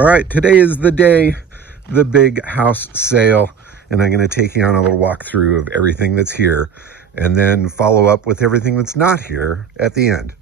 All right, today is the day, the big house sale, and I'm going to take you on a little walkthrough of everything that's here and then follow up with everything that's not here at the end.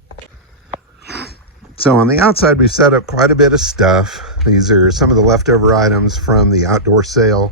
So on the outside, we've set up quite a bit of stuff. These are some of the leftover items from the outdoor sale.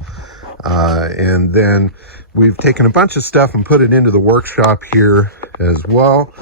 And then we've taken a bunch of stuff and put it into the workshop here as well.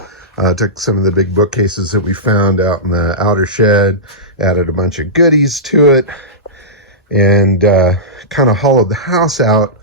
Took some of the big bookcases that we found out in the outer shed, added a bunch of goodies to it, and kind of hollowed the house out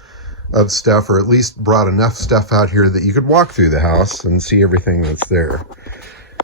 of stuff, or at least brought enough stuff out here that you could walk through the house and see everything that's there.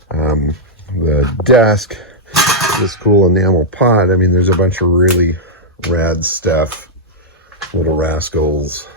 The desk, this cool enamel pot. I mean, there's a bunch of really rad stuff, little rascals,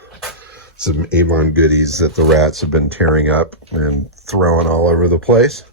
some Avon goodies that the rats have been tearing up and throwing all over the place.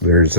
There's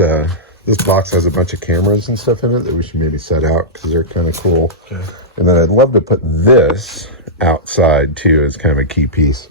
this box has a bunch of cameras and stuff in it that we should maybe set out because they're kind of cool. Okay. And then I'd love to put this outside too as kind of a key piece,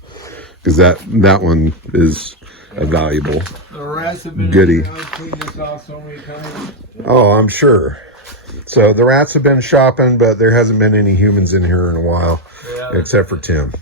because that one is a valuable goodie. Oh, I'm sure. So the rats have been shopping, but there hasn't been any humans in here in a while, except for Tim.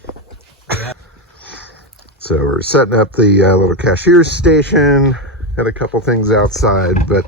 So we're setting up the little cashier's station. Got a couple things outside, but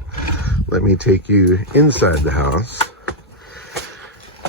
let me take you inside the house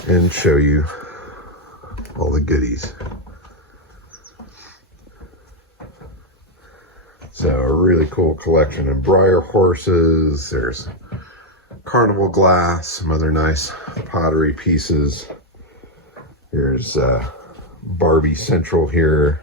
and show you all the goodies. So a really cool collection of briar horses. There's carnival glass, some other nice pottery pieces. Here's Barbie Central here.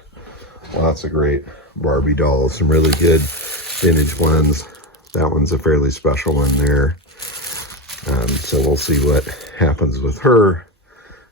Lots of great Barbie dolls, some really good vintage ones. That one's a fairly special one there. So we'll see what happens with her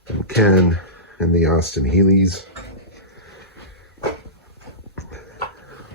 and Ken and the Austin Healey's.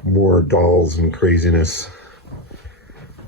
More dolls and craziness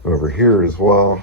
over here as well,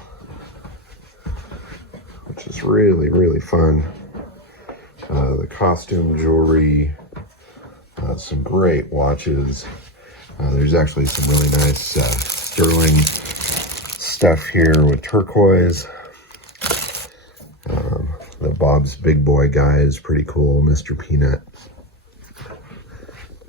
which is really, really fun. The costume jewelry, some great watches. There's actually some really nice sterling stuff here with turquoise. The Bob's Big Boy guy is pretty cool, Mr. Peanut.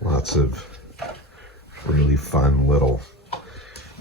Lots of really fun little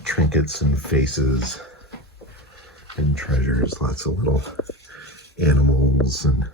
trinkets and faces and treasures. Lots of little animals and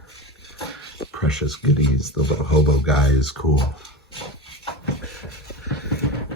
precious goodies. The little hobo guy is cool.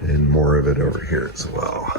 And more of it over here as well.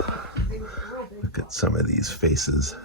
Look at some of these faces.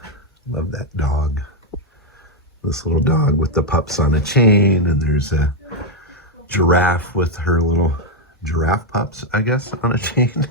Love that dog. This little dog with the pups on a chain, and there's a giraffe with her little giraffe pups, I guess, on a chain.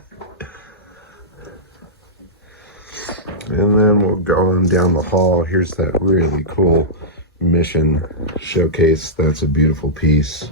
And then we'll go on down the hall. Here's that really cool Mission showcase. That's a beautiful piece.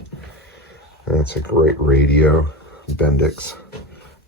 That's a great radio, Bendix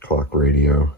clock radio.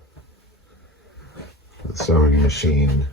The sewing machine.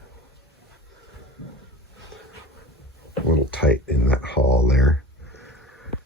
A little tight in that hall there.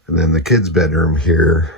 And then the kids' bedroom here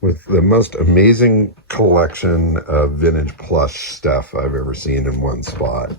with the most amazing collection of vintage plush stuff I've ever seen in one spot.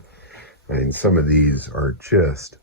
I mean, some of these are just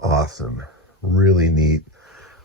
awesome. Really neat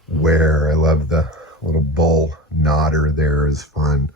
wear. I love the little bull nodder there, is fun.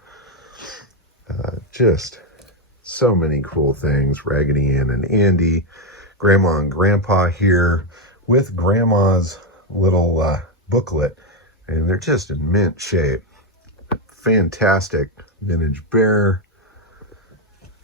Just so many cool things. Raggedy Ann and Andy. Grandma and Grandpa here with Grandma's little booklet. And they're just in mint shape. Fantastic vintage bear.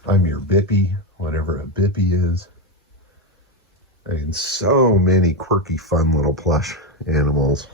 I'm your Bippy, whatever a Bippy is. And so many quirky, fun little plush animals.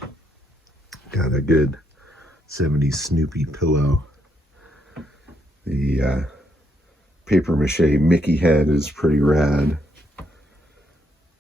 Got a good 70s Snoopy pillow. The paper mache Mickey head is pretty rad.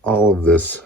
All of this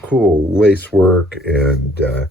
cool lace work and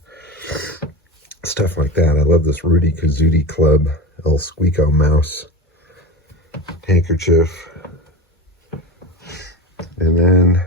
stuff like that. I love this Rudy Kazootie Club El Squeako mouse handkerchief. And then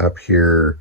up here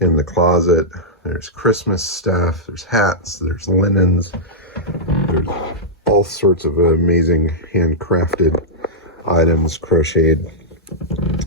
in the closet, there's Christmas stuff, there's hats, there's linens, there's all sorts of amazing handcrafted items, crocheted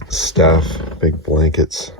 stuff, big blankets,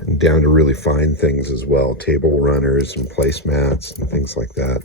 and down to really fine things as well, table runners and placemats and things like that.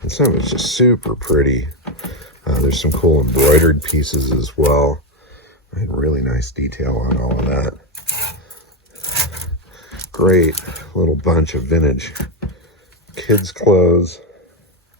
And some of it's just super pretty. There's some cool embroidered pieces as well. And really nice detail on all of that. Great little bunch of vintage kids' clothes.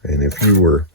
And if you were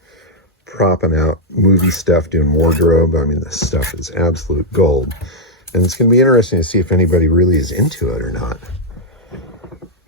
propping out movie stuff, doing wardrobe, I mean, this stuff is absolute gold. And it's going to be interesting to see if anybody really is into it or not.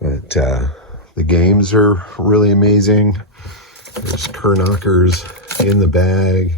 But the games are really amazing. There's Kerknockers in the bag.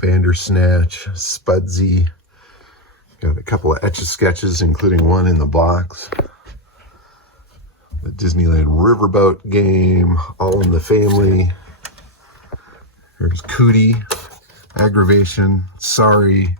Bandersnatch, Spudsy. Got a couple of Etch-a-Sketches, including one in the box. The Disneyland Riverboat game, All in the Family. There's Cootie, Aggravation, Sorry,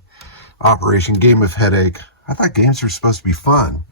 Operation Game of Headache. I thought games were supposed to be fun.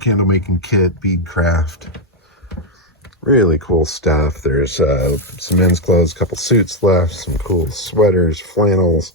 Candle making kit, bead craft. Really cool stuff. There's some men's clothes, a couple suits left, some cool sweaters, flannels,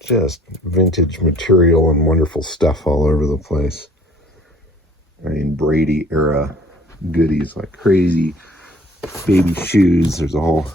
just vintage material and wonderful stuff all over the place. I mean, Brady era goodies like crazy. Baby shoes, there's a whole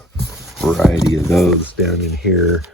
variety of those down in here.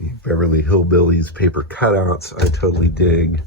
The Beverly Hillbillies paper cutouts, I totally dig.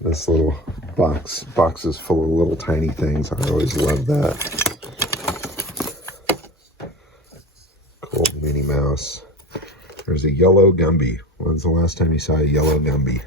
This little box is full of little tiny things. I always love that. Cool Minnie Mouse. There's a yellow Gumby. When's the last time you saw a yellow Gumby?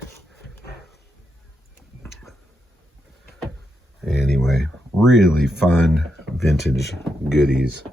Anyway, really fun vintage goodies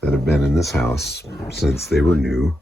that have been in this house since they were new.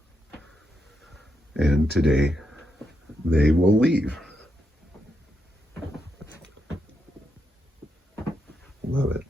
And today they will leave. Love it.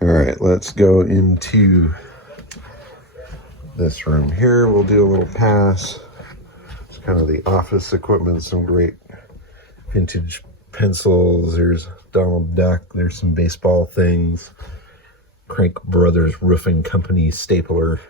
All right, let's go into this room here. We'll do a little pass. It's kind of the office equipment, some great vintage pencils. There's Donald Duck. There's some baseball things. Crank Brothers Roofing Company stapler.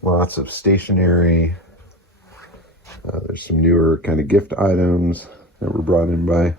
Lots of stationery. There's some newer kind of gift items that were brought in by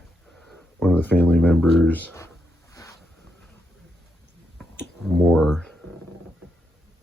one of the family members. More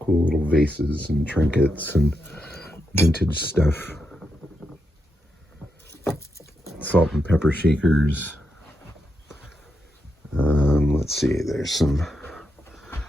cool little vases and trinkets and vintage stuff. Salt and pepper shakers. Let's see, there's some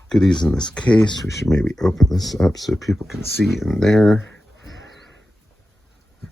goodies in this case. We should maybe open this up so people can see in there.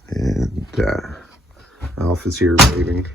And Alf is here waving.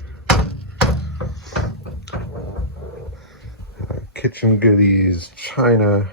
Kitchen goodies, china,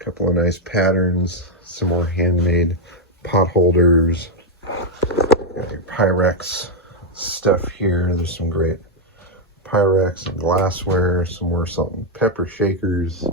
a couple of nice patterns, some more handmade pot holders. Got your Pyrex stuff here. There's some great Pyrex and glassware, some more salt and pepper shakers.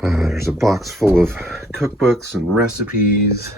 There's a box full of cookbooks and recipes.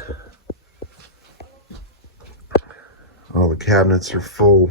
All the cabinets are full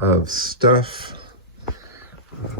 of stuff.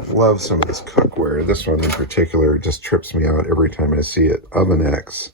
Love some of this cookware. This one in particular just trips me out every time I see it. Oven X.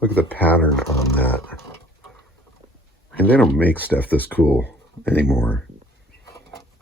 Look at the pattern on that. And they don't make stuff this cool anymore.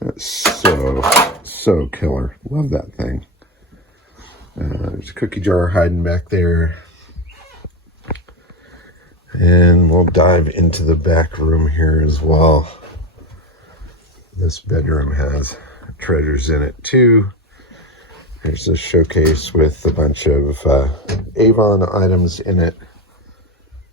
That's so killer. Love that thing. There's a cookie jar hiding back there. And we'll dive into the back room here as well. This bedroom has treasures in it too. There's this showcase with a bunch of Avon items in it.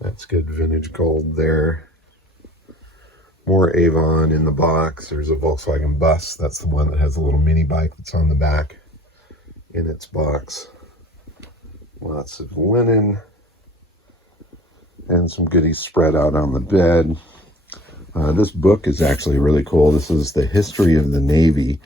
That's good vintage gold there. More Avon in the box. There's a Volkswagen bus. That's the one that has a little mini bike that's on the back in its box. Lots of linen and some goodies spread out on the bed. This book is actually really cool. This is the history of the Navy.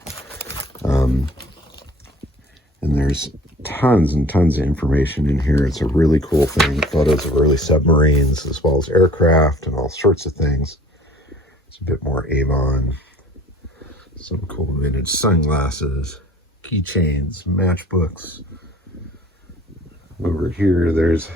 And there's tons and tons of information in here. It's a really cool thing. Photos of early submarines as well as aircraft and all sorts of things. It's a bit more Avon. Some cool vintage sunglasses, keychains, matchbooks. Over here, there's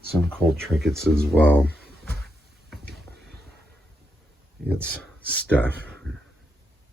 some cool trinkets as well. It's stuff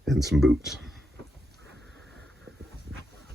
and some boots.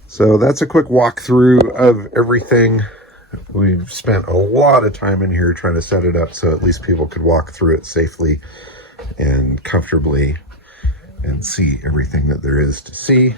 So that's a quick walkthrough of everything. We've spent a lot of time in here trying to set it up so at least people could walk through it safely and comfortably and see everything that there is to see.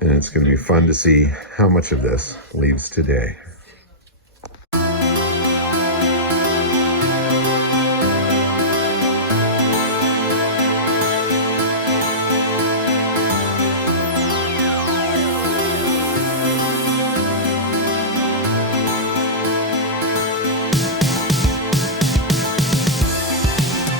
And it's going to be fun to see how much of this leaves today.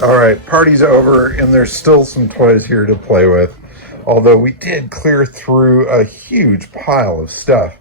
All right, party's over, and there's still some toys here to play with. Although we did clear through a huge pile of stuff.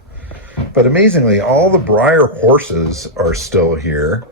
But amazingly, all the Breyer horses are still here.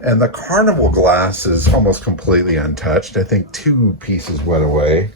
And the carnival glass is almost completely untouched. I think 2 pieces went away.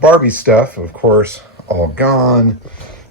Barbie stuff, of course, all gone.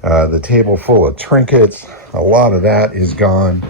The table full of trinkets, a lot of that is gone.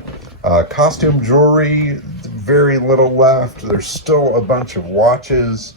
Costume jewelry, very little left. There's still a bunch of watches,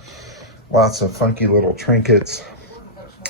lots of funky little trinkets.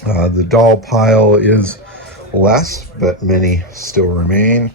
The doll pile is less, but many still remain.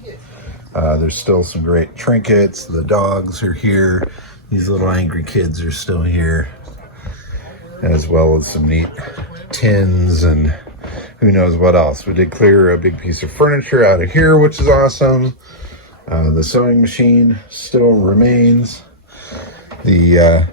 There's still some great trinkets. The dogs are here. These little angry kids are still here, as well as some neat tins and who knows what else. We did clear a big piece of furniture out of here, which is awesome. The sewing machine still remains. The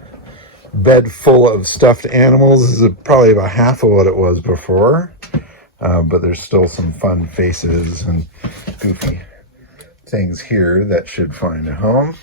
bed full of stuffed animals is probably about half of what it was before. But there's still some fun faces and goofy things here that should find a home.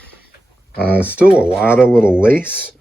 Still a lot of little lace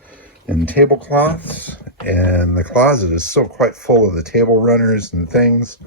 and tablecloths, and the closet is still quite full of the table runners and things.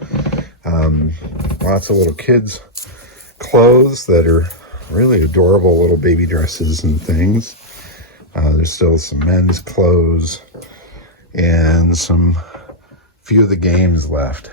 Lots of little kids' clothes that are really adorable, little baby dresses and things. There's still some men's clothes and some few of the games left.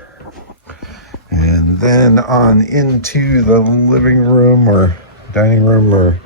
And then on into the living room or dining room or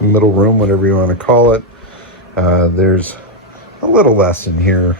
middle room, whatever you want to call it. There's a little less in here.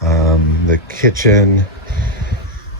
The kitchen,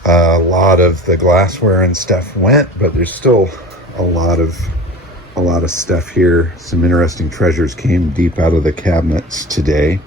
a lot of the glassware and stuff went, but there's still a lot of stuff here. Some interesting treasures came deep out of the cabinets today.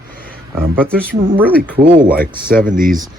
But there's some really cool, like 70s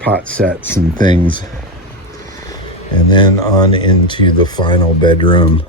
pot sets and things. And then on into the final bedroom.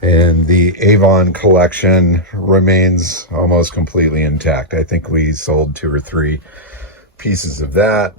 And the Avon collection remains almost completely intact. I think we sold 2 or 3 pieces of that.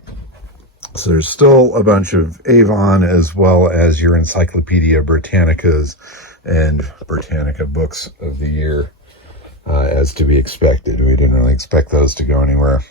So there's still a bunch of Avon, as well as your Encyclopedia Britannicas and Britannica books of the year, as to be expected. We didn't really expect those to go anywhere.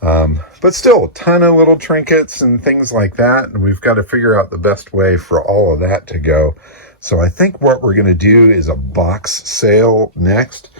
But still, a ton of little trinkets and things like that. And we've got to figure out the best way for all of that to go. So I think what we're going to do is a box sale next,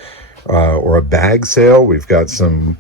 or a bag sale. We've got some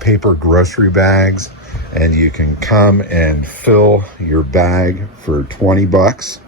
paper grocery bags, and you can come and fill your bag for $20.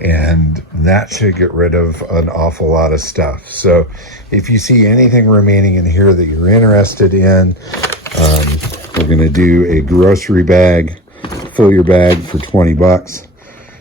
And that should get rid of an awful lot of stuff. So if you see anything remaining in here that you're interested in, we're going to do a grocery bag, fill your bag for $20.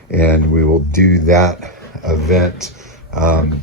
And we will do that event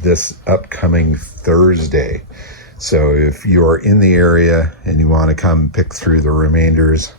this upcoming Thursday. So if you're in the area and you want to come pick through the remainders,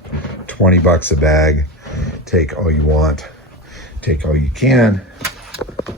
$20 a bag, take all you want, take all you can.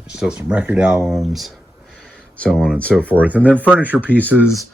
Still some record albums, so on and so forth. And then furniture pieces,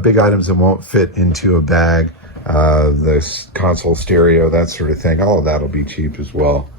big items that won't fit into a bag, the console stereo, that sort of thing. All of that will be cheap as well.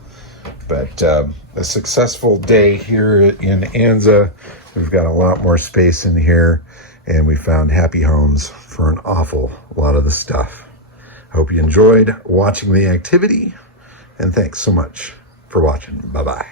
But a successful day here in Anza. We've got a lot more space in here, and we found happy homes for an awful lot of the stuff. I hope you enjoyed watching the activity, and thanks so much for watching. Bye-bye.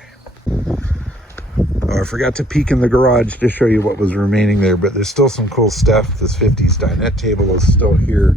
I forgot to peek in the garage to show you what was remaining there, but there's still some cool stuff. This 50s dinette table is still here.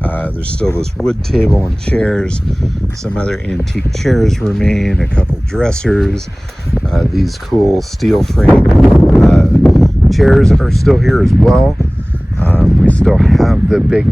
There's still this wood table and chairs. Some other antique chairs remain, a couple dressers. These cool steel frame chairs are still here as well. We still have the big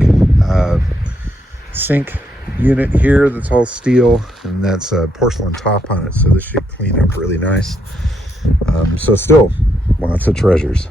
sink unit here that's all steel, and that's a porcelain top on it, so this should clean up really nice. So still lots of treasures.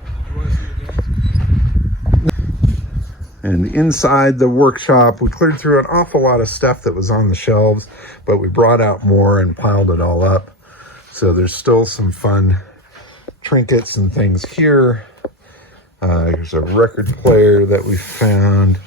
And inside the workshop, we cleared through an awful lot of stuff that was on the shelves, but we brought out more and piled it all up. So there's still some fun trinkets and things here. There's a record player that we found,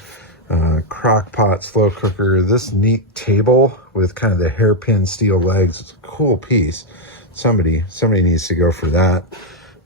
crock pot, slow cooker, this neat table with kind of the hairpin steel legs. It's a cool piece. Somebody needs to go for that.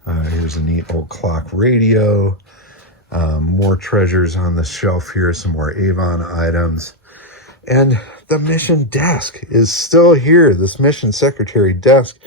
Here's a neat old clock radio. More treasures on the shelf here, some more Avon items. And the mission desk is still here. This mission secretary desk,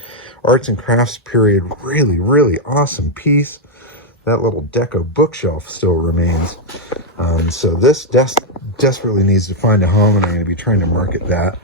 arts and crafts period, really awesome piece. That little deco bookshelf still remains. So this desk desperately needs to find a home, and I'm going to be trying to market that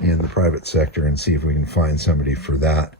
in the private sector and see if we can find somebody for that.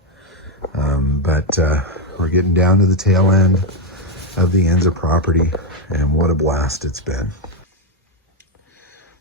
But we're getting down to the tail end of the Anza property, and what a blast it's been.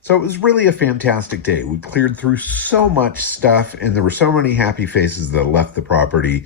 So it was really a fantastic day. We cleared through so much stuff, and there were so many happy faces that left the property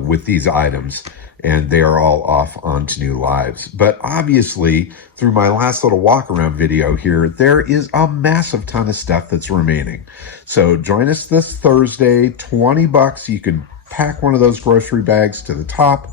with these items, and they are all off onto new lives. But obviously, through my last little walk around video here, there is a massive ton of stuff that's remaining. So join us this Thursday, $20. You can pack one of those grocery bags to the top,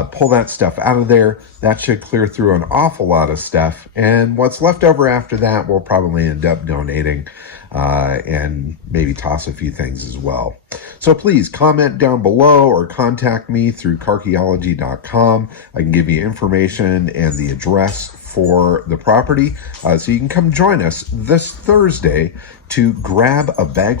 pull that stuff out of there. That should clear through an awful lot of stuff. And what's left over after that, we'll probably end up donating and maybe toss a few things as well. So please comment down below or contact me through Carchaeology.com. I can give you information and the address for the property, so you can come join us this Thursday to grab a bag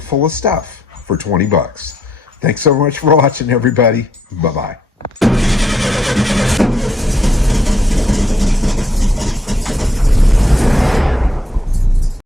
full of stuff for $20. Thanks so much for watching, everybody. Bye-bye.